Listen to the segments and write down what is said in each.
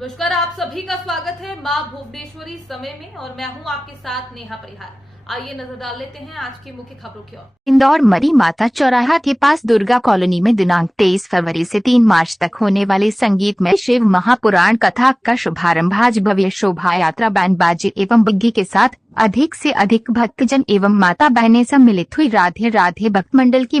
नमस्कार, आप सभी का स्वागत है मां भुवनेश्वरी समय में और मैं हूं आपके साथ नेहा परिहार। आइए नजर डाल लेते हैं आज की मुख्य खबरों की ओर। इंदौर मरी माता चौराहा के पास दुर्गा कॉलोनी में दिनांक 23 फरवरी से 3 मार्च तक होने वाली संगीतमय शिव महापुराण कथा का शुभारंभ आज भव्य शोभा यात्रा बैंड बाजे एवं बुग्गी के साथ अधिक से अधिक भक्तजन एवं माता बहनें सम्मिलित हुई। राधे राधे भक्त मंडल की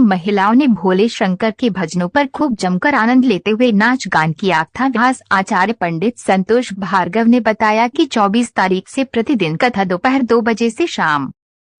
महिलाओं ने भोले शंकर के भजनों पर खूब जमकर आनंद लेते हुए नाच गान किया था। व्यास आचार्य पंडित संतोष भार्गव ने बताया कि 24 तारीख से प्रतिदिन कथा दोपहर 2 बजे से शाम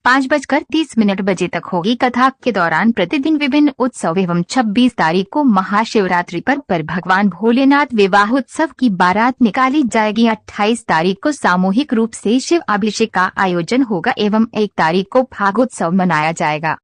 5:30 बजे तक होगी। कथा के दौरान प्रतिदिन विभिन्न उत्सव एवं 26 तारीख को महाशिवरात्रि पर भगवान भोलेनाथ विवाह उत्सव की बारात निकाली जाएगी। 28 तारीख को सामूहिक रूप से शिव अभिषेक का आयोजन होगा एवं 1 तारीख को फागोत्सव मनाया जाएगा।